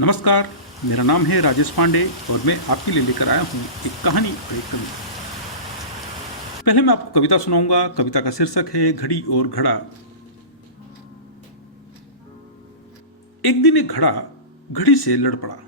नमस्कार, मेरा नाम है राजेश पांडे और मैं आपके लिए लेकर आया हूँ एक कहानी और एक कविता। पहले मैं आपको कविता सुनाऊंगा। कविता का शीर्षक है घड़ी और घड़ा। एक दिन एक घड़ा घड़ी से लड़ पड़ा।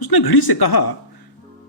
उसने घड़ी से कहा,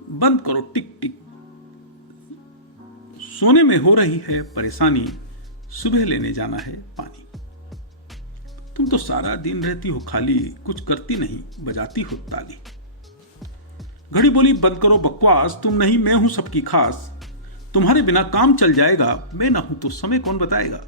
बंद करो टिक टिक, सोने में हो रही है परेशानी, सुबह लेने जाना है पानी। तुम तो सारा दिन रहती हो खाली, कुछ करती नहीं, बजाती हो ताली। घड़ी बोली, बंद करो बकवास, तुम नहीं मैं हूं सबकी खास। तुम्हारे बिना काम चल जाएगा, मैं ना हूं तो समय कौन बताएगा।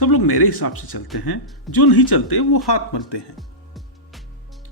सब लोग मेरे हिसाब से चलते हैं, जो नहीं चलते वो हाथ मलते हैं।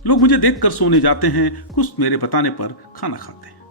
लोग मुझे देखकर सोने जाते हैं, कुछ मेरे बताने पर खाना खाते हैं।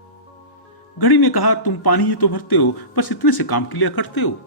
घड़ी ने कहा, तुम पानी ही तो भरते हो, बस इतने से काम के लिए करते हो।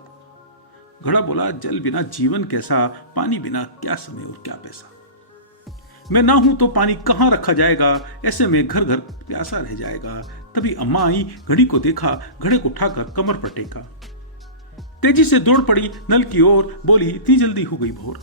घड़ा बोला, जल बिना जीवन कैसा, पानी बिना क्या समय और क्या पैसा। मैं ना हूं तो पानी कहां रखा जाएगा, ऐसे में घर घर प्यासा रह जाएगा। तभी अम्मा आई, घड़ी को देखा, घड़े को उठाकर कमर पर टेका। तेजी से दौड़ पड़ी नल की ओर, बोली, इतनी जल्दी हो गई भोर।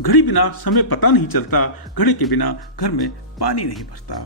घड़ी बिना समय पता नहीं चलता, घड़े के बिना घर में पानी नहीं भरता।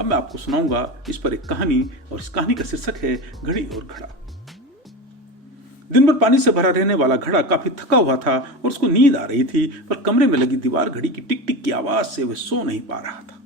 अब मैं आपको सुनाऊंगा इस पर एक कहानी, और इस कहानी का शीर्षक है घड़ी और घड़ा। दिन भर पानी से भरा रहने वाला घड़ा काफी थका हुआ था और उसको नींद आ रही थी, पर कमरे में लगी दीवार घड़ी की टिक टिक की आवाज से वह सो नहीं पा रहा था।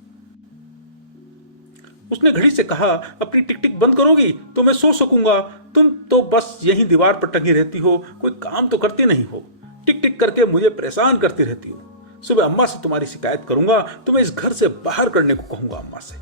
उसने घड़ी से कहा, अपनी टिक टिक बंद करोगी तो मैं सो सकूंगा। तुम तो बस यहीं दीवार पर टंगी रहती हो, कोई काम तो करती नहीं हो। टिक टिक करके मुझे परेशान करती रहती हो। सुबह अम्मा से तुम्हारी शिकायत करूंगा, तुम्हें इस घर से बाहर करने को कहूंगा अम्मा से।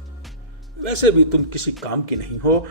वैसे भी तुम किसी काम की नहीं हो।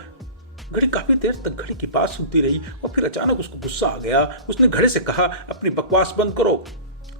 घड़ी काफी देर तक घड़ी की बात सुनती रही और फिर अचानक उसको गुस्सा आ गया। उसने घड़ी से कहा, अपनी बकवास बंद करो,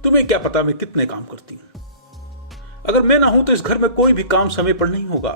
तुम्हें क्या पता मैं कितने काम करती हूं। अगर मैं ना हूं तो इस घर में कोई भी काम समय पर नहीं होगा।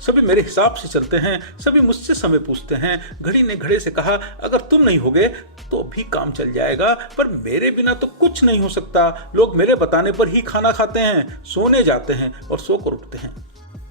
सभी मेरे हिसाब से चलते हैं, सभी मुझसे समय पूछते हैं। घड़ी ने घड़े से कहा, अगर तुम नहीं होगे तो भी काम चल जाएगा, पर मेरे बिना तो कुछ नहीं हो सकता। लोग मेरे बताने पर ही खाना खाते हैं, सोने जाते हैं और सोकर उठते हैं।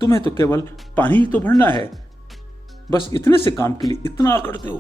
तुम्हें तो केवल पानी ही तो भरना है, बस इतने से काम के लिए इतना करते हो।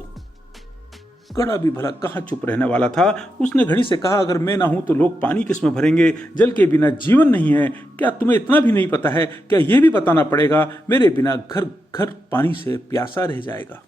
घड़ा भी भला कहां चुप रहने वाला था। उसने घड़ी से कहा, अगर मैं ना हूं तो लोग पानी किसमें भरेंगे। जल के बिना जीवन नहीं है। क्या तुम्हें इतना भी नहीं पता है? क्या यह भी बताना पड़ेगा, मेरे बिना घर घर पानी से प्यासा रह जाएगा।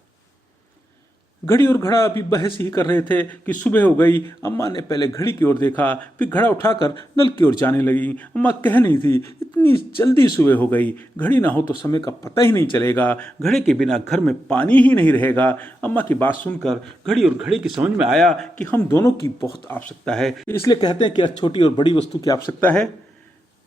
घड़ी और घड़ा अभी बहस ही कर रहे थे कि सुबह हो गई। अम्मा ने पहले घड़ी की ओर देखा, फिर घड़ा उठाकर नल की ओर जाने लगी। अम्मा कह नहीं थी, इतनी जल्दी सुबह हो गई, घड़ी ना हो तो समय का पता ही नहीं चलेगा, घड़े के बिना घर में पानी ही नहीं रहेगा। अम्मा की बात सुनकर घड़ी और घड़े की समझ में आया कि हम दोनों की बहुत आवश्यकता है। इसलिए कहते हैं कि छोटी और बड़ी वस्तु की आवश्यकता है,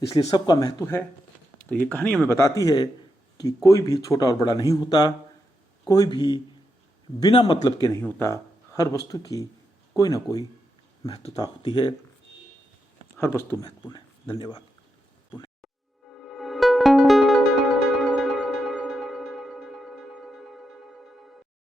इसलिए सबका महत्व है। तो ये कहानी हमें बताती है कि कोई भी छोटा और बड़ा नहीं होता, कोई भी बिना मतलब के नहीं होता। हर वस्तु की कोई ना कोई महत्वता होती है। हर वस्तु महत्वपूर्ण है। धन्यवाद।